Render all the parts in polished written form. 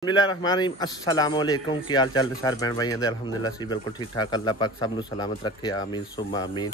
बिस्मिल्लाहिर्रहमानिर्रहीम अस्सलाम वालेकुम की हाल चाल ने सारे भैन भाइयों दे अल्हम्दुलिल्लाह सी बिल्कुल ठीक ठाक अल्लाह पाक सब नूं सलामत रखे आमीन सुम्मा आमीन।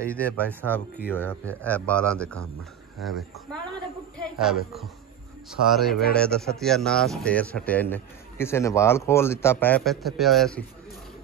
ਇਹਦੇ भाई साहब की होया पे ए बालां दे काम है वेखो बालां दे पुट्ठे है वेखो सारे वेड़े दा सत्यानाश ढेर सटिया इन्ने किसी ने वाल खोल दिता पैप इत्थे पिया होया सी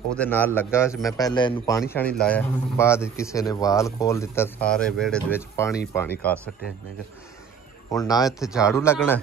ਉਹਦੇ ਨਾਲ ਲੱਗਾ ਹੋਇਆ ਸੀ मैं पहले ਇਹਨੂੰ पानी शानी लाया बाद किसी ने वाल खोल दिता सारे वेड़े दे विच पानी पानी कर सटिया इन्ने हुण ना इत्थे झाड़ू लगना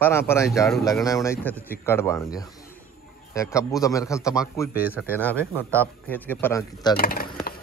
परा परा झाड़ू लगना हूँ इतने तो चिक्कड़ बन गया कब्बू तो मेरे ख्याल तमाकू ही पे सटे ना वेख ना टप खींच के परा किया गया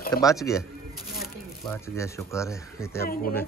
तो बच गया शुक्र है नहीं तो अबू ने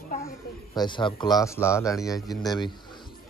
भाई साहब क्लास ला लैनी है जिन्हें भी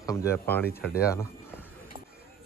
समझा पानी छड़िया ना।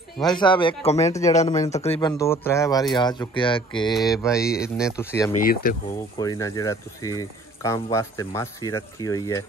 भाई साहब एक कमेंट जड़ा मैंने तकरीबन 2-3 बारी आ चुका है कि भाई इन्ने तुसी अमीर तो हो कोई ना जड़ा तुसी काम वास्ते मासी रखी हुई है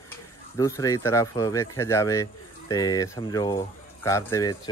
दूसरी तरफ वेख्या जाए तो समझो घर दे विच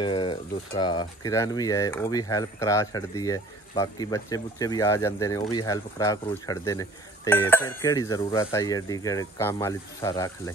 दूसरा किरण भी है वो भी हैल्प करा छड़दी है बाकी बच्चे बुच्चे भी आ जाते हैं वो भी हैल्प करा करू छड़ते हैं तो फिर केड़ी जरूरत आई एडी कि काम वाली तुसा रख ले।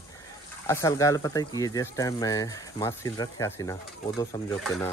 असल गल पता ही की है जिस टाइम मैं मासी रखा सी ना उदों समझो कि ना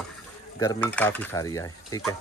गर्मी काफ़ी सारी आए ठीक है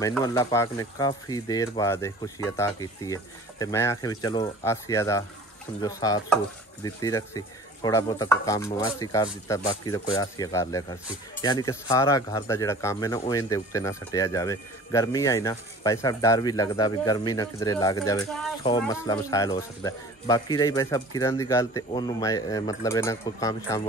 मैनू अल्लाह पाक ने काफ़ी देर बाद खुशी अता की है तो मैं आखे भी चलो आसिया का समझो साथ सूथ दी रखसी थोड़ा बहुत काम मासी कर दिता बाकी तो कोई आसिया कर लिया कर सी यानी कि सारा घर का जो काम है ना वो इनके उत्ते ना सटिया जाए गर्मी आई ना भाई साहब डर भी लगता भी गर्मी ना किधरे लग जाए 100 मसला मसाइल हो सकता है। बाकी रही भाई साहब किरण की गल तो उन्होंने मतलब इन्हें कोई काम शाम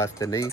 वास्ते नहीं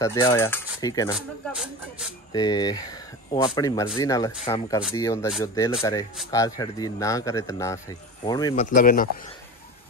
सद्या होया ठीक है ना तो वो अपनी मर्जी नाल काम करती है उनका जो दिल करे कर छड़दी ना करे तो ना सही हुण भी मतलब इन्ना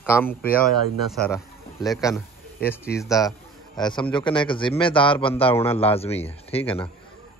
काम पिया होया इन्ना सारा लेकिन इस चीज़ का समझो कि ना एक जिम्मेदार बंदा होना लाजमी है ठीक है ना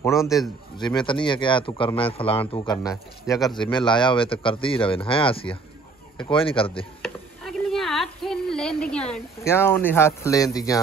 हुण उनके जिम्मे तो नहीं है कि तू करना है फलान तू करना है जे अगर जिम्मे लाया हुए तो करती ही रहे ना है आसिया ते कोई नहीं करते क्यों नहीं हाथ लेंदियां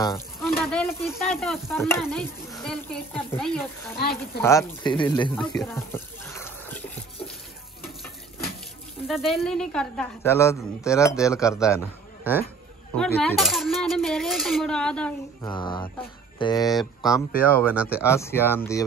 हाथ ही नहीं लेंदियां दिल ही नहीं करता चलो तेरा दिल करता है ना है काम पिया होवे ना ते आसिया आंदी है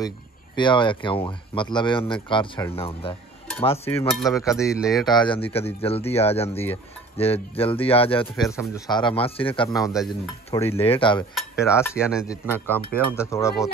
पिया होया क्यों है मतलब है उन्हें घर छड़ना होंदा है मासी भी मतलब कदी लेट आ जाती कदी जल्दी आ जाती है जे जल्दी आ जाए तो फिर समझो सारा मासी ने करना होंदा है थोड़ी लेट आवे फिर आसिया ने जितना काम पिया होंदा थोड़ा बहुत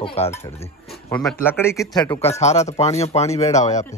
वो कार छड़ दी हुण मैं लकड़ी कित्थे टुका सारा तो पानी वेड़ा होया पे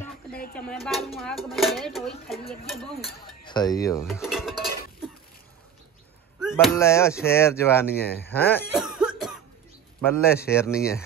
सही हो बल्ले शेर जवानी है हैं बल्ले शेर नहीं है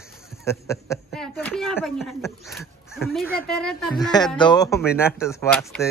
मैं 2 मिनट वास्ते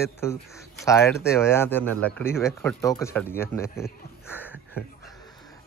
साइड ते होया ते उन्हें लकड़ी वेखो टुक छड़ियां ने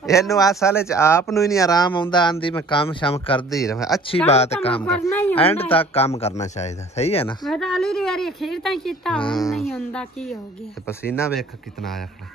इनू असल च आप नू ही नहीं आराम आउंदा आंदी मैं काम शाम करदी ही रहां अच्छी बात है काम कर एंड तक काम करना चाहिए सही है ना मैं डाली री वारी अखीर तक कीता नहीं हुंदा की हो गया पसीना वेख कितना आया खड़ा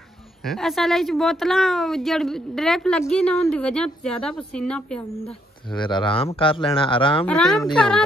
असल च बोतलां जड़ ड्रिप लगी ना उनदी वजह ज्यादा पसीना पिया हुंदा फिर आराम कर लेना आराम करा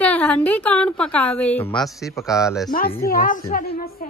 ते हंडी कौन पकावे मासी पका ले मासी आप साडी मस्से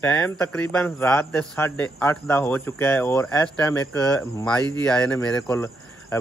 टाइम तकरीबन रात के 8:30 का हो चुका है और इस टाइम एक माई जी आए ने मेरे को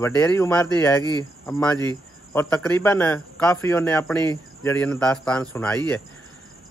वडेरी उम्र की हैगी अम्मा जी और तकरीबन काफ़ी उन्हें अपनी जी दास्तान सुनाई है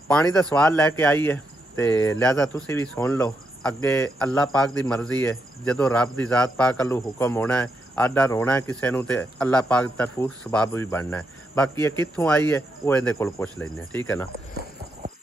पानी का सवाल लैके आई है तो लिहाजा तुसी भी सुन लो अगे अल्लाह पाक की मर्जी है जदों रब की जात पाक अल्लू हुक्म होना है आडा रोना है किसी को तो अल्लाह पाक की तरफों सबब भी बनना है बाकी ये कित्थों आई है वो इहदे कोल पुछ लैंदे ठीक है ना।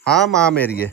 हाँ माँ मेरी है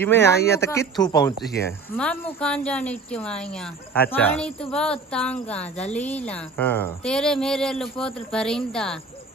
ਕਿਵੇਂ ਆਈਆਂ ਤੇ ਕਿੱਥੋਂ ਪਹੁੰਚੀਆਂ? ਮਾਮੂ ਕਾਂਜਾਂ ਨੀਚੋਂ ਆਈਆਂ। ਅੱਛਾ। ਪਾਣੀ ਤੋਂ ਬਹੁਤ ਤੰਗ ਆ, ਜ਼ਲੀਲ ਆ। ਹਾਂ। ਤੇਰੇ ਮੇਰੇ ਲਪੋਤਰ ਪਰਿੰਦਾ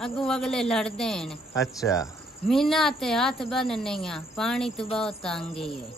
ਅੱਗੂ ਅਗਲੇ ਲੜਦੇ ਨੇ। ਅੱਛਾ। ਮੀਨਾ ਤੇ ਹੱਥ ਬੰਨਣੇ ਆ, ਪਾਣੀ ਤੋਂ ਬਹੁਤ ਤੰਗ ਹੈ।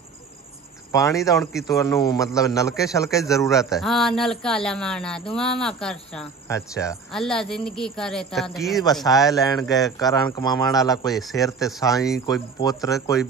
ਪਾਣੀ ਦਾ ਹੁਣ ਕੀ ਤੁਹਾਨੂੰ मतलब नलके शलके जरूरत है? हाँ, नलका लवाना दुआवा करसा। अच्छा। अल्लाह जिंदगी करे तो की वसाए लैन गए करन कमावण वाला कोई सिर ते साई कोई पुत्र कोई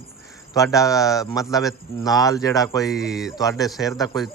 ਤੁਹਾਡਾ मतलब नाल जेड़ा कोई ਤੁਹਾਡੇ सिर दा कोई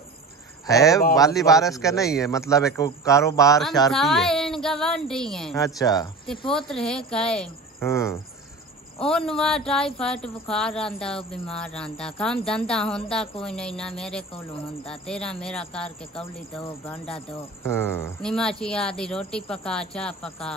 है वाली वारिस के नहीं है मतलब एक कारोबार शारकी है? हम गवांडी हैं। अच्छा। ते पुत्र है काए। हां। ਉਹਨੂੰ ਟਾਈਫਾਇਡ ਬੁਖਾਰ ਆਂਦਾ, ਉਹ ਬਿਮਾਰ ਆਂਦਾ, ਕੰਮ ਧੰਦਾ ਹੁੰਦਾ ਕੋਈ ਨਹੀਂ ਨਾ ਮੇਰੇ ਕੋਲੋਂ ਹੁੰਦਾ। ਤੇਰਾ ਮੇਰਾ ਕਰਕੇ ਕੌਲੀ ਦੋ ਭਾਂਡਾ ਦੋ। ਹਾਂ। ਨਿਮਾਚੀਆ ਦੀ ਰੋਟੀ ਪਕਾ, ਚਾਹ ਪਕਾ।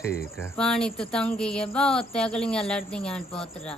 ਠੀਕ ਹੈ। ਪਾਣੀ ਤੋਂ ਤੰਗੀ ਹੈ ਬਹੁਤ ਤੇ ਅਗਲੀਆਂ ਲੜਦੀਆਂ ਪੋਤਰਾ।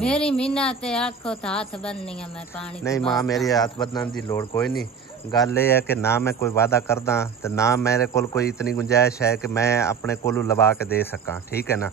ਮੇਰੀ ਮੀਨਾ ਤੇ ਆਖੋ ਤਾਂ ਹੱਥ ਬੰਨਣੀਆਂ ਮੈਂ ਪਾਣੀ ਨਹੀਂ ਮਾਂ ਮੇਰੀ ਹੱਥ ਬੰਨਣ ਦੀ ਲੋੜ ਕੋਈ ਨਹੀਂ। ਗੱਲ ਇਹ ਹੈ ਕਿ ਨਾ ਮੈਂ ਕੋਈ ਵਾਅਦਾ ਕਰਦਾ ਤੇ ਨਾ ਮੇਰੇ ਕੋਲ ਕੋਈ ਇਤਨੀ ਗੁੰਜਾਇਸ਼ ਹੈ ਕਿ ਮੈਂ ਆਪਣੇ ਕੋਲੋਂ ਲਵਾ ਕੇ ਦੇ ਸਕਾਂ। ਠੀਕ ਹੈ ਨਾ।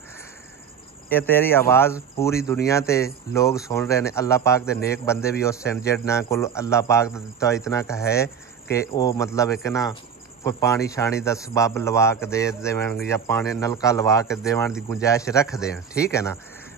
ਇਹ ਤੇਰੀ ਆਵਾਜ਼ ਪੂਰੀ ਦੁਨੀਆ ਤੇ ਲੋਕ ਸੁਣ ਰਹੇ ਨੇ। ਅੱਲਾਹ ਪਾਕ ਦੇ ਨੇਕ ਬੰਦੇ ਵੀ ਉਸ ਸਨ ਜਿਹਨਾਂ ਕੋਲ ਅੱਲਾਹ ਪਾਕ ਦਾ ਦਿੱਤਾ ਇਤਨਾ ਕ ਹੈ ਕਿ ਉਹ मतलब ਇੱਕ ਨਾ ਕੋਈ ਪਾਣੀ ਛਾਣੀ ਦਾ ਸਬਬ ਲਵਾ ਕੇ ਦੇ ਦੇਵਣ ਜਾਂ ਪਾਣੀ ਨਲਕਾ ਲਵਾ ਕੇ ਦੇਵਣ ਦੀ ਗੁੰਜਾਇਸ਼ ਰੱਖਦੇ ਹਨ। ਠੀਕ ਹੈ ਨਾ।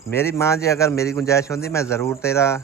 ਮੇਰੀ ਮਾਂ ਜੀ ਅਗਰ ਮੇਰੀ ਗੁੰਜਾਇਸ਼ ਹੁੰਦੀ ਮੈਂ ਜ਼ਰੂਰ ਤੇਰਾ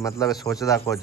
मतलब ਸੋਚਦਾ ਕੁਝ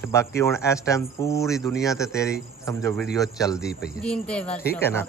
ਤੇ ਬਾਕੀ ਹੁਣ ਇਸ ਟਾਈਮ ਪੂਰੀ ਦੁਨੀਆ ਤੇ ਤੇਰੀ ਸਮਝੋ ਵੀਡੀਓ ਚੱਲਦੀ ਪਈ ਹੈ। ਠੀਕ ਹੈ ਨਾ।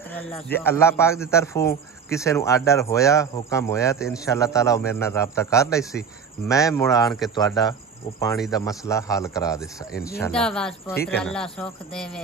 ਜੇ ਅੱਲਾਹ ਪਾਕ ਦੀ ਤਰਫੋਂ ਕਿਸੇ ਨੂੰ ਆਰਡਰ ਹੋਇਆ ਹੁਕਮ ਹੋਇਆ ਤੇ ਇਨਸ਼ਾਅੱਲਾ ਤਾਲਾ ਉਹ ਮੇਰੇ ਨਾਲ ਰਾਬਤਾ ਕਰ ਲਈ ਸੀ। ਮੈਂ ਮੁੜ ਆਣ ਕੇ ਤੁਹਾਡਾ ਉਹ ਪਾਣੀ ਦਾ ਮਸਲਾ ਹੱਲ ਕਰਾ ਦੇਸਾਂ ਇਨਸ਼ਾਅੱਲਾ। ਠੀਕ ਹੈ ਨਾ।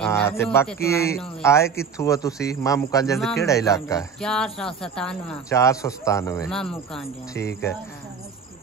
ਹਾਂ ਤੇ ਬਾਕੀ ਆਏ ਕਿੱਥੋਂ ਹੋ ਤੁਸੀਂ? ਮਾਮੂ ਕਾਂਜਣ ਦਾ ਕਿਹੜਾ ਇਲਾਕਾ ਹੈ? 497 497 ਮਾਮੂ ਕਾਂਜਣ। ਠੀਕ ਹੈ।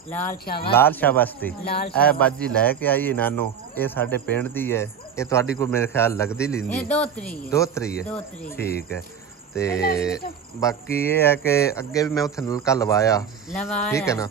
ਲਾਲ ਸ਼ਾਹ ਬਸਤੀ। ਇਹ ਬਾਜੀ ਲੈ ਕੇ ਆਈ ਨਾਨੋ ਇਹ ਸਾਡੇ ਪਿੰਡ ਦੀ ਹੈ। ਇਹ ਤੁਹਾਡੀ ਕੋਈ ਮੇਰੇ ਖਿਆਲ ਲੱਗਦੀ ਲਿੰਦੀ ਦੋਤਰੀ ਹੈ। ਠੀਕ ਹੈ। ਤੇ ਬਾਕੀ ਇਹ ਹੈ ਕਿ ਅੱਗੇ ਵੀ ਮੈਂ ਉੱਥੇ ਨਲਕਾ ਲਵਾਇਆ। ਠੀਕ ਹੈ ਨਾ।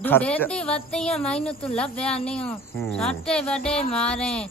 ਦੁੱਧੇ ਵੱਤੀਆਂ ਮੈਨੂੰ ਤੂੰ ਲੱਭਿਆ ਨਹੀਂ ਹੋ ਸਾਟੇ ਵੱਡੇ ਮਾਰੇ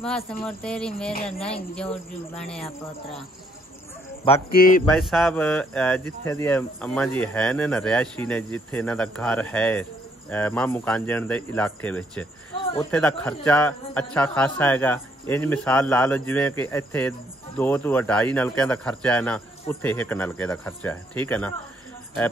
ਬਸ ਮੁਰ ਤੇਰੀ ਮੇਰੇ ਨਹੀਂ ਜੋੜ ਬਣਿਆ ਪੋਤਰਾ। ਬਾਕੀ ਭਾਈ ਸਾਹਿਬ ਜਿੱਥੇ ਦੀ ਅੰਮਾ ਜੀ ਹੈ ਨੇ ਨਾ ਰਿਹਾਇਸ਼ੀ ਨੇ ਜਿੱਥੇ ਇਹਨਾਂ ਦਾ ਘਰ ਹੈ ਮਾਮੂ ਕਾਂਜਣ ਦੇ ਇਲਾਕੇ ਵਿੱਚ ਉੱਥੇ ਦਾ ਖਰਚਾ ਅੱਛਾ ਖਾਸਾ ਹੈਗਾ। ਇੰਜ ਮਿਸਾਲ ਲਾ ਲਓ ਜਿਵੇਂ ਕਿ ਇੱਥੇ 2 ਤੋਂ 2.5 ਨਲਕਿਆਂ ਦਾ ਖਰਚਾ ਹੈ ਨਾ ਉੱਥੇ 1 ਨਲਕੇ ਦਾ ਖਰਚਾ ਹੈ। ਠੀਕ ਹੈ ਨਾ।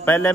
ਪਹਿਲੇ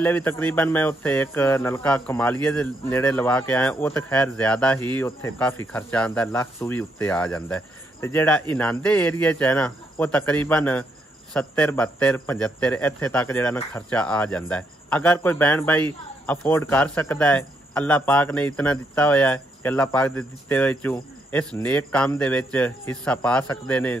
ਵੀ ਤਕਰੀਬਨ ਮੈਂ ਉੱਥੇ ਇੱਕ ਨਲਕਾ ਕਮਾਲੀਏ ਦੇ ਨੇੜੇ ਲਵਾ ਕੇ ਆਇਆ। ਉਹ ਤਾਂ ਖੈਰ ਜ਼ਿਆਦਾ ਹੀ ਉੱਥੇ ਕਾਫੀ ਖਰਚਾ ਆਉਂਦਾ, ਲੱਖ ਤੋਂ ਵੀ ਉੱਤੇ ਆ ਜਾਂਦਾ। ਤੇ ਜਿਹੜਾ ਇਨਾਂਦੇ ਏਰੀਏ 'ਚ ਹੈ ਨਾ ਉਹ ਤਕਰੀਬਨ 70 72 75 ਇੱਥੇ ਤੱਕ ਜਿਹੜਾ ਨਾ ਖਰਚਾ ਆ ਜਾਂਦਾ ਹੈ। ਅਗਰ ਕੋਈ ਭੈਣ ਭਾਈ ਅਫੋਰਡ ਕਰ ਸਕਦਾ ਹੈ ਅੱਲਾਹ ਪਾਕ ਨੇ ਇਤਨਾ ਦਿੱਤਾ ਹੋਇਆ ਹੈ ਕਿ ਅੱਲਾਹ ਪਾਕ ਦੇ ਦਿੱਤੇ ਹੋਏ 'ਚੋਂ ਇਸ ਨੇਕ ਕੰਮ ਦੇ ਵਿੱਚ ਹਿੱਸਾ ਪਾ ਸਕਦੇ ਨੇ,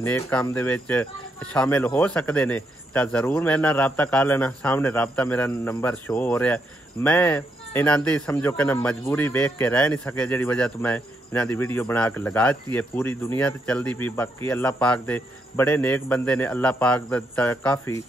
ਨੇਕ ਕੰਮ ਦੇ ਵਿੱਚ ਸ਼ਾਮਿਲ ਹੋ ਸਕਦੇ ਨੇ ਤਾਂ ਜ਼ਰੂਰ ਮੇਰੇ ਨਾਲ ਰਾਬਤਾ ਕਰ ਲੈਣਾ। ਸਾਹਮਣੇ ਰਾਬਤਾ ਮੇਰਾ ਨੰਬਰ ਸ਼ੋ ਹੋ ਰਿਹਾ। ਮੈਂ ਇਹਨਾਂ ਦੀ ਸਮਝੋ ਕਿ ਨਾ ਮਜਬੂਰੀ ਵੇਖ ਕੇ ਰਹਿ ਨਹੀਂ ਸਕਿਆ ਜਿਹੜੀ ਵਜ੍ਹਾ ਤੋਂ ਮੈਂ ਇਹਨਾਂ ਦੀ ਵੀਡੀਓ ਬਣਾ ਕੇ ਲਗਾ ਦਿੱਤੀ ਹੈ। ਪੂਰੀ ਦੁਨੀਆ ਤੇ ਚੱਲਦੀ ਪਈ। ਬਾਕੀ ਅੱਲਾਹ ਪਾਕ ਦੇ ਬੜੇ ਨੇਕ ਬੰਦੇ ਨੇ। ਅੱਲਾਹ ਪਾਕ ਦਾ ਕਾਫੀ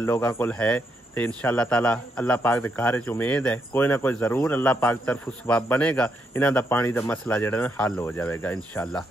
ਲੋਕਾਂ ਕੋਲ ਹੈ ਤੇ ਇਨਸ਼ਾਅੱਲਾ ਤਾਲਾ ਅੱਲਾਹ ਪਾਕ ਦੇ ਘਰ 'ਚ ਉਮੀਦ ਹੈ ਕੋਈ ਨਾ ਕੋਈ ਜ਼ਰੂਰ ਅੱਲਾਹ ਪਾਕ ਤਰਫੋਂ ਸਵਾਬ ਬਣੇਗਾ। ਇਹਨਾਂ ਦਾ ਪਾਣੀ ਦਾ ਮਸਲਾ ਜਿਹੜਾ ਨਾ ਹੱਲ ਹੋ ਜਾਵੇਗਾ ਇਨਸ਼ਾਅੱਲਾ।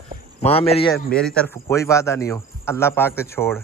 ਮਾਂ मेरी तरफ कोई वादा नहीं हो अल्लाह पाक ते छोड़।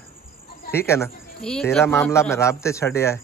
ठीक है ना। तेरा मामला मैं रब ते छड़िया है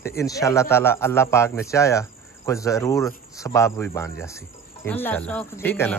ते इंशाअल्लाह ताला अल्लाह पाक ने चाहया कोई जरूर सबाब भी बन जासी इंशाअल्लाह। ठीक है ना।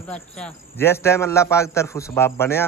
जिस टाइम अल्लाह पाक तरफ सबाब बनया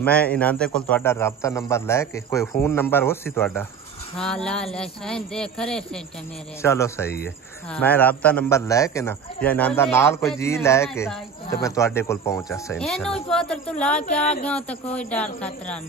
मैं इन्हां दे कोल तुहाडा राबता नंबर लैके कोई फोन नंबर हो सी तुहाडा? हाँ चलो सही है। हाँ। मैं राबता नंबर लैके ना या इन्हां दा नाल कोई जी लैके ते मैं तुहाडे कोल पहुंचा सा इंशाअल्लाह।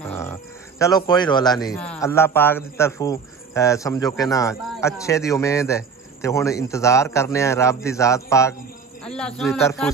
हाँ चलो कोई रोला नहीं। हाँ। अल्लाह पाक दी तरफों समझो के ना अच्छे दी उम्मीद है ते हुण इंतजार करने हैं रब दी जात पाक दी तरफों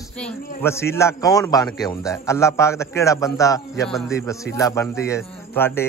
वसीला कौन बन के आउंदा है। अल्लाह पाक दा केड़ा बंदा या बंदी वसीला बनदी है तुहाडे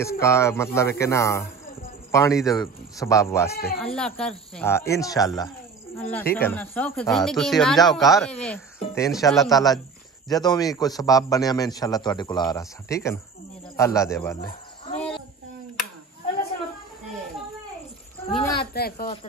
इसका मतलब है कि ना पानी दे सबाब वास्ते इंशाअल्लाह। ठीक है ना। हाँ तुसी जाओ घर ते इंशाअल्लाह ताला जदों भी कोई सबाब बनया मैं इंशाअल्लाह तुहाडे कोल आ रहा सा। ठीक है ना। अल्लाह दे हवाले।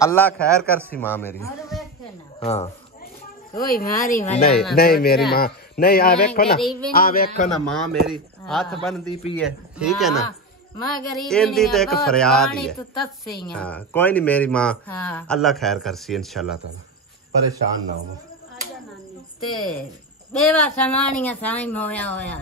अल्लाह खैर कर सी मां मेरी। हाँ नहीं मेरी मां नहीं आ वेखो ना मां मेरी हाथ बनदी पई है। ठीक है ना। मैं गरीब इनदी तो एक फरियाद ही है। तो तत्से ही हाँ कोई नहीं मेरी माँ हाँ अल्लाह खैर करसी इंशाल्लाह ताला, परेशान ना हो। ते बेवा समानिया साई मोया होया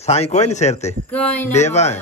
साईं कोई नहीं सिर ते कोई ना बेवा है।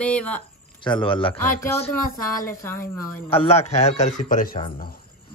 बेवा चलो अल्लाह आ खैर 14वां साल है साई मोया अल्लाह खैर करसी, परेशान ना हो।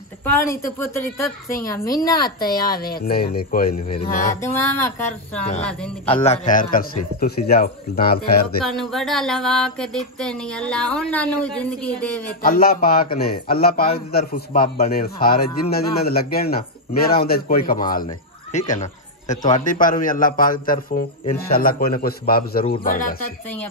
ते पानी तो पुत्री तत्से ही मिन्ना ते आवे नहीं कोई नहीं मेरी माँ, हाँ दुआवा कर अल्लाह जिंदगी अल्लाह खैर करसी। तुसी जाओ नाल खैर दे। लोकां नूं बड़ा लवा के दिते नहीं अल्लाह उन्हां नूं जिंदगी देवे अल्लाह पाक ने, अल्लाह पाक की तरफ सबब बने सारे जिन्ना जिन्ना दे लगे ना, मेरा उनदे कोई कमाल नहीं, ठीक है ना। ते तुहाडी पर भी अल्लाह पाक की तरफों इंशाल्लाह कोई ना कोई सबब जरूर बन बड़ा जासी। तत्से ही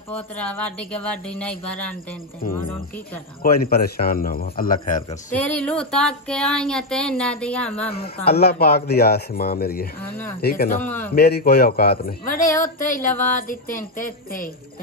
पोतरा वाडी के वाडी नहीं भरन देंदे हुन की करा। कोई नहीं परेशान ना हो, अल्लाह खैर करसी। तेरी लू ताक के आईया ते ना दिया मामू का अल्लाह पाक दी आस है मां मेरी है, ना ठीक है ना, मेरी कोई औकात नहीं। बड़े उत्थे ही लवा दिते ते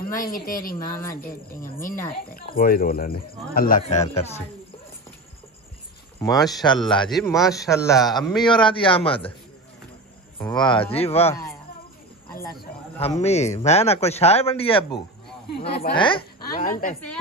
मैं भी तेरी मामा देती हूं मिन्नत कोई रोला नहीं, अल्लाह खैर करसी। माशाल्लाह जी माशाल्लाह, अम्मी और आदि आमद, वाह जी वाह। अल्लाह सो अम्मी मैं ना कोई शाय बंडी है अबू हैं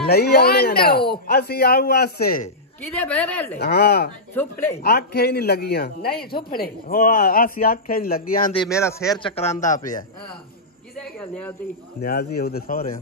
लई आने ना असि आऊ आसे किदे बेरे हां सुफड़े आंखें ही नहीं लगियां नहीं सुफड़े हो असि आंखें नहीं लगियां दी मेरा सिर चकरांदा पिया। हां किदे क्या न्याजी न्याजी ओदे सौरे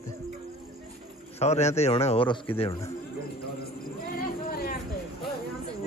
ते होना और उस किदे होना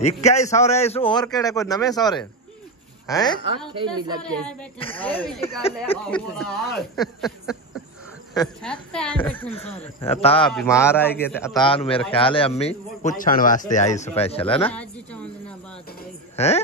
इक्का ही सौरे इस और केड़े कोई नवे सौरे हैं आंखें नहीं लगे ए भी गल है छत्ते आ बैठन सोरे अता बीमार आएगी ते अता नु मेरा ख्याल है अम्मी पूछण वास्ते आई स्पेशल है ना। आज 4 दिन बाद आई हैं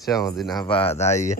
4 दिन बाद आई है।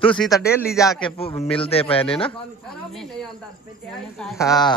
तुसी ता डेली जाके मिलदे पे ने ना। हाँ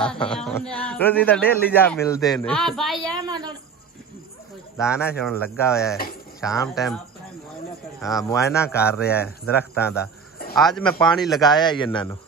तुसी ता डेली जा मिलदे ने। हां भाई है ना दाना छोड़ लगा होया है शाम टाइम। हाँ मुआयना कर रहा है दरख्तां दा। आज मैं पानी लगाया ही इन्हां नूं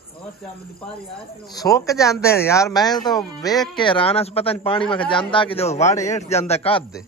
सुक जाते हैं यार, मैं तो वेख के हैरान स पता नहीं पानी में जांदा कि वाड़े हेठ जांदा कद दे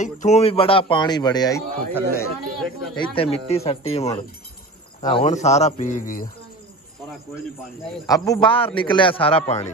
इत्थों भी बड़ा पानी बड़िया इत्थों थल्ले इत्थे मिट्टी सट्टी मुड़ हुण सारा पी गया। अबू बाहर निकलिया सारा पानी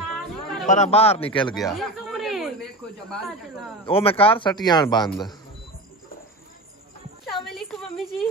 पर बाहर निकल गया वो मैं कार सटियान बंद। मम्मी जी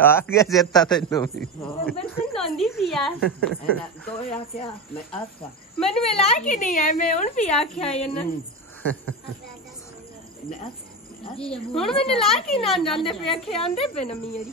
आ गया चेता तेनू भी बर्तन धोंदी पी आ तो या क्या मैं आखा मैंने मिला के नहीं है मैं उन भी आख्या है ना हुन मैंने ला के ना जाने पे आखे आंदे पे नमी मेरी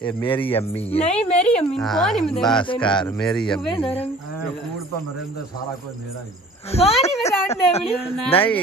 ये मेरी अम्मी है। नहीं मेरी अम्मी कौन है मेरी बस कर मेरी अम्मी कूड़ पर मरेंदा सारा कोई मेरा ही कौन है मेरा देवनी नहीं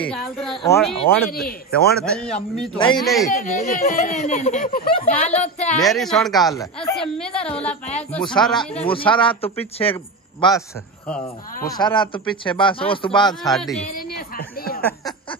और नहीं अम्मी तो नहीं गाल उत्थे मेरी सुन गल असे अम्मी दा रौला पाया मुसारा तो पीछे बस मुसारा तो पीछे बस उस तो बाद साडी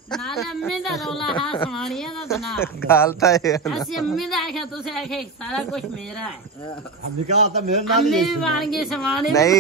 नाल अम्मी दा रौला हां सुनाणिया दा बना गल ता है असे अम्मी दा आखे तुसे आखे सारा कुछ मेरा है निकाह तो मेरे नाल अम्मी भी बन गई समानी नहीं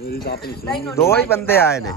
मेरी तो अपनी दो ही बंदे आए ने।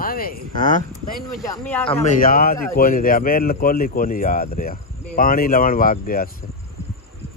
हाँ अम्मी याद ही कोई नहीं रहा बिल्कुल ही कोई नहीं याद रहा पानी लवन वग गया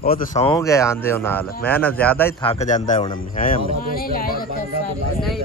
वो तो सौ गए आंदे हो नाल मैं ना ज्यादा ही थक जांदा हुण अम्मी है अम्मी पानी लाए रखे सारे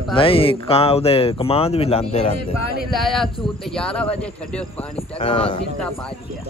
नहीं का उदे कमांड भी लांदे रहंदे पानी लाया सू ते 11 बजे छड्यो पानी तक सिद्धा पाज गया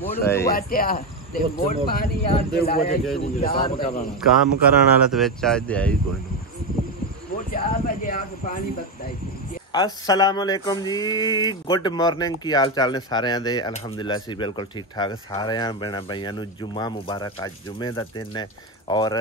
मोड़ को आट्या ते मोड़ पानी यार ते लाया काम करन वाला ते विच आज दे आई कोई नहीं। वो 4 बजे आके पानी बकदा अस्सलाम वालेकुम जी गुड मॉर्निंग की हाल चाल ने सारे दे अलहमदुलिल्लाह सी बिल्कुल ठीक ठाक सारे भैन भाइयों नूं जुम्मा मुबारक। अज जुम्मे का दिन है और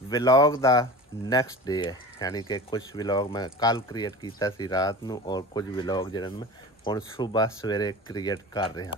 व्लॉग का नैक्सट डे है यानी कि कुछ व्लॉग मैं कल क्रिएट किया सी रात नूं और कुछ व्लॉग जिहड़े मैं हुण सुबह सवेरे क्रिएट कर रहा।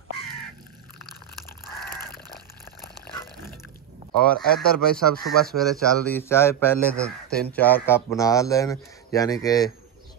और इधर भाई सब सुबह सवेरे चल रही चाय पहले तो 3-4 कप बना लेन यानी कि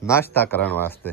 नाश्ता करने वास्ते।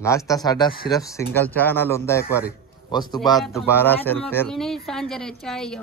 नाश्ता साडा सिर्फ सिंगल चाह नाल होंदा एक बारी उस तो बाद दोबारा फिर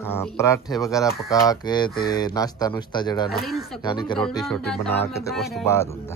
हाँ पराठे वगैरह पका के ते नाश्ता नुश्ता जड़ा यानी कि रोटी शोटी बना के ते उस तो बाद होंदा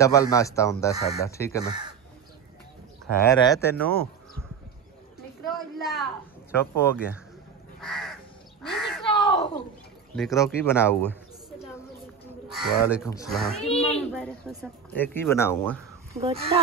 डबल नाश्ता होंदा साडा ठीक है ना। खैर है तेनू चुप हो गया निकरो की बनाऊँ? वालेकुम सलाम। ये की बनाऊँ? गोटा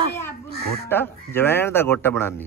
गोटा जवैन दा गोटा बनानी।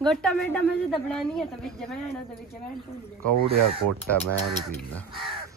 गोटा मेडा मुझे तो बनानी है, तभी जवैन है, तभी जवैन तो नहीं। कौड़िया गोटा मैं नहीं पींदा।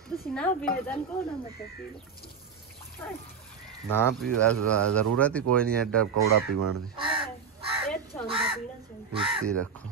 तुसी ना पीवे दन को ना मत पी लो। ना पी, जरूरत ही कोई नहीं एडा कौड़ा पीवन दी। अच्छा ਹੁੰਦਾ ਪੀਣਾ ਚਾਹੀਦਾ। ਪੀਤੀ ਰੱਖੋ।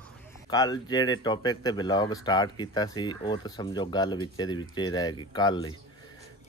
ਕੱਲ ਜਿਹੜੇ ਟੌਪਿਕ ਤੇ ਵਲੌਗ ਸਟਾਰਟ ਕੀਤਾ ਸੀ ਉਹ ਤਾਂ ਸਮਝੋ ਗੱਲ ਵਿੱਚੇ ਦੀ ਵਿੱਚੇ ਰਹਿ ਗਈ ਕੱਲ ਹੀ,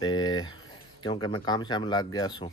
ਤੇ ਕਿਉਂਕਿ ਮੈਂ ਕੰਮ ਸ਼ਾਮ ਲੱਗ ਗਿਆ ਸੋ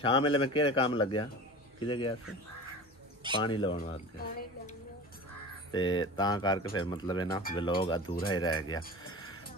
ਸ਼ਾਮ ਵੇਲੇ ਮੈਂ ਕਿਹੜੇ ਕੰਮ ਲੱਗਿਆ, ਕਿਤੇ ਗਿਆ ਸੀ, ਪਾਣੀ ਲਾਉਣ ਲੱਗ ਗਿਆ, ਤੇ ਤਾਂ ਕਰਕੇ ਫਿਰ ਮਤਲਬ ਇਹ ਨਾ ਵਲੌਗ ਅਧੂਰਾ ਹੀ ਰਹਿ ਗਿਆ।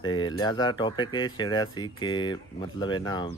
ਤੇ ਲਿਹਾਜ਼ਾ ਟੌਪਿਕ ਇਹ ਛੇੜਿਆ ਸੀ ਕਿ ਮਤਲਬ ਇਹ ਨਾ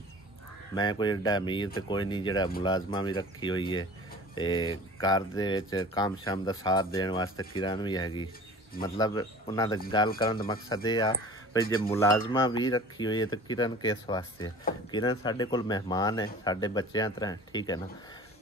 ਮੈਂ ਕੋਈ ਏਡਾ ਅਮੀਰ ਤੇ ਕੋਈ ਨਹੀਂ ਜਿਹੜਾ ਮੁਲਾਜ਼ਮਾਂ ਵੀ ਰੱਖੀ ਹੋਈ ਹੈ, ਤੇ ਘਰ ਦੇ ਵਿੱਚ ਕੰਮ ਸ਼ਾਮ ਦਾ ਸਾਥ ਦੇਣ ਵਾਸਤੇ ਕਿਰਨ ਵੀ ਹੈਗੀ। ਮਤਲਬ ਉਹਨਾਂ ਦਾ ਗੱਲ ਕਰਨ ਦਾ ਮਕਸਦ ਇਹ ਆ ਵੀ ਜੇ ਮੁਲਾਜ਼ਮਾਂ ਵੀ ਰੱਖੀ ਹੋਈ ਹੈ ਤਾਂ ਕਿਰਨ ਕਿਸ ਵਾਸਤੇ ਹੈ? ਕਿਰਨ ਸਾਡੇ ਕੋਲ ਮਹਿਮਾਨ ਹੈ, ਸਾਡੇ ਬੱਚਿਆਂ ਤਰ੍ਹਾਂ, ਠੀਕ ਹੈ ਨਾ।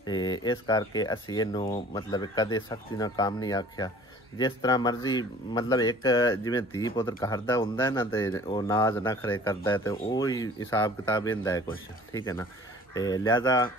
ਤੇ ਇਸ ਕਰਕੇ ਅਸੀਂ ਇਹਨੂੰ ਮਤਲਬ ਕਦੇ ਸਖਤੀ ਨਾਲ ਕੰਮ ਨਹੀਂ ਆਖਿਆ। ਜਿਸ ਤਰ੍ਹਾਂ ਮਰਜ਼ੀ ਮਤਲਬ ਇੱਕ ਜਿਵੇਂ ਧੀ ਪੁੱਤਰ ਘਰ ਦਾ ਹੁੰਦਾ ਨਾ, ਤੇ ਉਹ ਨਾਜ਼ ਨਖਰੇ ਕਰਦਾ ਤੇ ਉਹ ਹੀ ਹਿਸਾਬ ਕਿਤਾਬ ਹੁੰਦਾ ਹੈ ਕੁਛ, ਠੀਕ ਹੈ ਨਾ। ਤੇ ਲਿਹਾਜ਼ਾ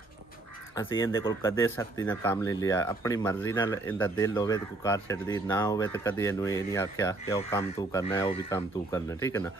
ਅਸੀਂ ਇਹਦੇ ਕੋਲ ਕਦੇ ਸਖਤੀ ਨਾਲ ਕੰਮ ਨਹੀਂ ਲਿਆ। ਆਪਣੀ ਮਰਜ਼ੀ ਨਾਲ ਇਹਦਾ ਦਿਲ ਹੋਵੇ ਤਾਂ ਕੋਈ ਕਾਰ ਛੱਡਦੀ, ਨਾ ਹੋਵੇ ਤਾਂ ਕਦੇ ਇਹਨੂੰ ਇਹ ਨਹੀਂ ਆਖਿਆ ਕਿ ਉਹ ਕੰਮ ਤੂੰ ਕਰਨਾ ਹੈ, ਉਹ ਵੀ ਕੰਮ ਤੂੰ ਕਰਨਾ, ਠੀਕ ਹੈ ਨਾ।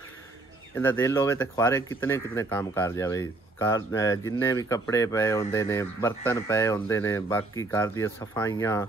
ਇਹਦਾ ਦਿਲ ਹੋਵੇ ਤਾਂ ਖੁਆਰੇ ਕਿਤਨੇ ਕੰਮ ਕਰ ਜਾਵੇ। ਘਰ ਜਿੰਨੇ ਵੀ ਕੱਪੜੇ ਪਏ ਹੁੰਦੇ ਨੇ, ਬਰਤਨ ਪਏ ਹੁੰਦੇ ਨੇ, ਬਾਕੀ ਘਰ ਦੀਆਂ ਸਫਾਈਆਂ,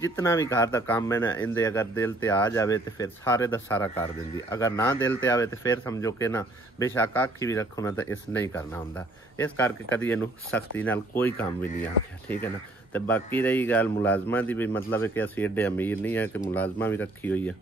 ਜਿਤਨਾ ਵੀ ਘਰ ਦਾ ਕੰਮ ਹੈ ਨਾ, ਇਹਦੇ ਅਗਰ ਦਿਲ ਤੇ ਆ ਜਾਵੇ ਤੇ ਫਿਰ ਸਾਰੇ ਦਾ ਸਾਰਾ ਕਰ ਦਿੰਦੀ। ਅਗਰ ਨਾ ਦਿਲ ਤੇ ਆਵੇ ਤੇ ਫਿਰ ਸਮਝੋ ਕਿ ਨਾ ਬੇਸ਼ੱਕ ਆਖੀ ਵੀ ਰੱਖੋ ਨਾ ਤਾਂ ਇਸ ਨਹੀਂ ਕਰਨਾ ਹੁੰਦਾ। ਇਸ ਕਰਕੇ ਕਦੀ ਇਹਨੂੰ ਸਖਤੀ ਨਾਲ ਕੋਈ ਕੰਮ ਵੀ ਨਹੀਂ ਆਖਿਆ, ਠੀਕ ਹੈ ਨਾ। ਤੇ ਬਾਕੀ ਰਹੀ ਗੱਲ ਮੁਲਾਜ਼ਮਾਂ ਦੀ, ਵੀ ਮਤਲਬ ਹੈ ਕਿ ਅਸੀਂ ਐਡੇ ਅਮੀਰ ਨਹੀਂ ਹੈ ਕਿ ਮੁਲਾਜ਼ਮਾਂ ਵੀ ਰੱਖੀ ਹੋਈ ਆ।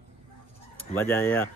ਵਜ੍ਹਾ ਇਹ ਆ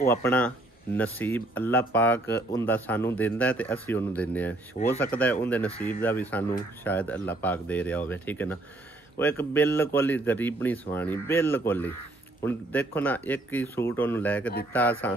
ਉਹ ਆਪਣਾ ਨਸੀਬ ਅੱਲਾ ਪਾਕ ਉਹਦਾ ਸਾਨੂੰ ਦਿੰਦਾ ਹੈ ਤੇ ਅਸੀਂ ਉਹਨੂੰ ਦਿੰਦੇ ਹਾਂ। ਹੋ ਸਕਦਾ ਹੈ ਉਹਦੇ ਨਸੀਬ ਦਾ ਵੀ ਸਾਨੂੰ ਸ਼ਾਇਦ ਅੱਲਾ ਪਾਕ ਦੇ ਰਿਹਾ ਹੋਵੇ, ਠੀਕ ਹੈ ਨਾ। ਉਹ ਇੱਕ ਬਿਲਕੁਲ ਹੀ ਗਰੀਬਣੀ ਸਵਾਣੀ, ਬਿਲਕੁਲ ਹੀ। ਹੁਣ ਦੇਖੋ ਨਾ, ਇੱਕ ਹੀ ਸੂਟ ਉਹਨੂੰ ਲੈ ਕੇ ਦਿੱਤਾ ਅਸਾਂ,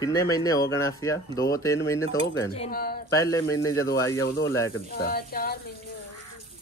ਕਿੰਨੇ ਮਹੀਨੇ ਹੋ ਗਏ ਸੀ? 2-3 ਮਹੀਨੇ ਤਾਂ ਹੋ ਗਏ ਨੇ। ਪਹਿਲੇ ਮਹੀਨੇ ਜਦੋਂ ਆਈ ਆ ਉਦੋਂ ਲੈ ਕੇ ਦਿੱਤਾ,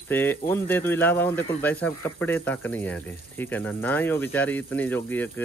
ਤੇ ਉਹਦੇ ਤੋਂ ਇਲਾਵਾ ਉਹਦੇ ਕੋਲ ਭਾਈ ਸਾਹਿਬ ਕੱਪੜੇ ਤੱਕ ਨਹੀਂ ਹੈਗੇ, ਠੀਕ ਹੈ ਨਾ। ਨਾ ਹੀ ਉਹ ਵਿਚਾਰੀ ਇਤਨੀ ਜੋਗੀ ਇੱਕ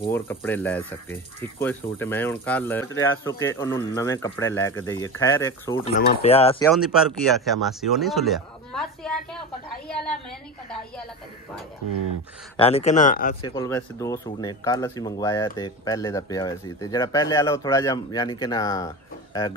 ਹੋਰ ਕੱਪੜੇ ਲੈ ਸਕੇ। ਇੱਕੋ ਹੀ ਸੂਟ ਮੈਂ ਹੁਣ ਕੱਲ ਰਿਹਾ ਸੋ ਕਿ ਉਹਨੂੰ ਨਵੇਂ ਕੱਪੜੇ ਲੈ ਕੇ ਦੇਈਏ। ਖੈਰ ਇੱਕ ਸੂਟ ਨਵਾਂ ਪਿਆ ਸੀ ਉਹਦੀ, ਪਰ ਕੀ ਆਖਿਆ ਮਾਸੀ ਉਹ ਨਹੀਂ ਸੁਲਿਆ। यानी कि ना असे कोल वैसे 2 सूट ने, कल असी मंगवाया ते एक पहले दा पिया हुआ सी, ते जेड़ा पहले वाला थोड़ा जा यानी कि ना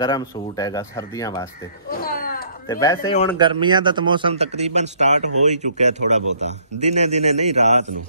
गर्म सूट हैगा सर्दियां वास्ते। ते वैसे हुण गर्मियां दा तो मौसम तकरीबन स्टार्ट हो ही चुका है थोड़ा बहुता, दिने दिने नहीं रात नू।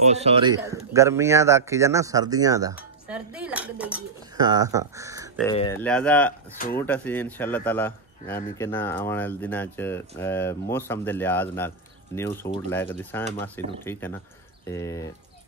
ओ सॉरी गर्मियां दा आखी जाना, सर्दियां दा सर्दी लगदी है। हां ते लिहाजा सूट असी इंशाअल्लाह ताला यानी कि ना आने वाले दिनों च मौसम के लिहाज नाल न्यू सूट लैके दिसा है मासी नू, ठीक है ना। ते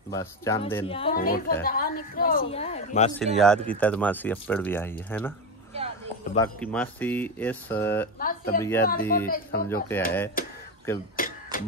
बस चंद दिन होट है, मासी ने याद किया तो मासी अप्पड़ भी आई है ना। तो बाकी मासी इस तबीयत की समझो कि है कि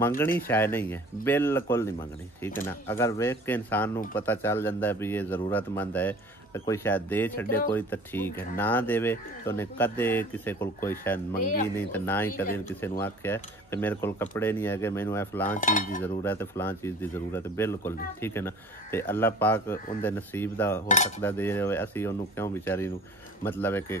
मंगनी शायद नहीं है, बिल्कुल नहीं मंगनी, ठीक है ना। अगर वेख के इंसान नू पता चल जाता है भी ये ज़रूरतमंद है तो कोई शायद दे छे कोई तो ठीक है, ना देवे तो उन्हें कदे किसी को कोई शायद मंगी नहीं, तो ना ही कदे किसी को आख्या कि मेरे को कपड़े नहीं है, मैनू है फलां चीज़ की ज़रूरत है, फलां चीज़ की ज़रूरत है, बिल्कुल नहीं, ठीक है ना। तो अल्लाह पाक उनके नसीब का हो सकता दे रहे हो, असी उन्होंने क्यों बेचारी नू मतलब है कि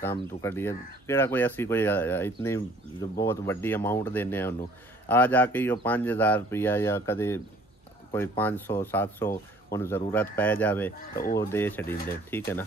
काम तू कढ़िए कि कोई असी कोई इतनी बहुत वड्डी अमाउंट देने उन्होंने आ जाके यो 5000 रुपया या कदे कोई 500-700 उन्हें ज़रूरत पै जाए तो वो दे छड़ींदे, ठीक है ना।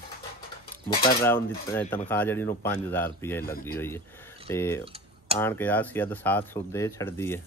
मुकर्रा उनकी तनख्वाह जी 5000 रुपया ही लगी हुई है, तो आन के आसिया तो 700 दे छड़दी है,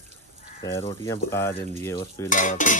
तो रोटियां पका देंदी है। उस तो इलावा कोई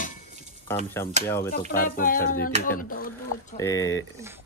काम शाम पिया हो तो घर को छड़दी, ठीक है ना। तो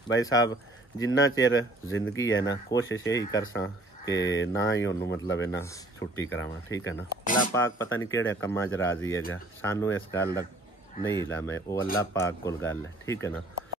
भाई साहब जिन्ना चिर जिंदगी है ना कोशिश यही करसा कि ना ही उन्होंने मतलब है ना छुट्टी करावा, ठीक है ना। अल्लाह पाक पता नहीं केड़े कम्मा च राजी है, सानू इस गल नहीं ला मैं वो अल्लाह पाक कोल गल है, ठीक है ना।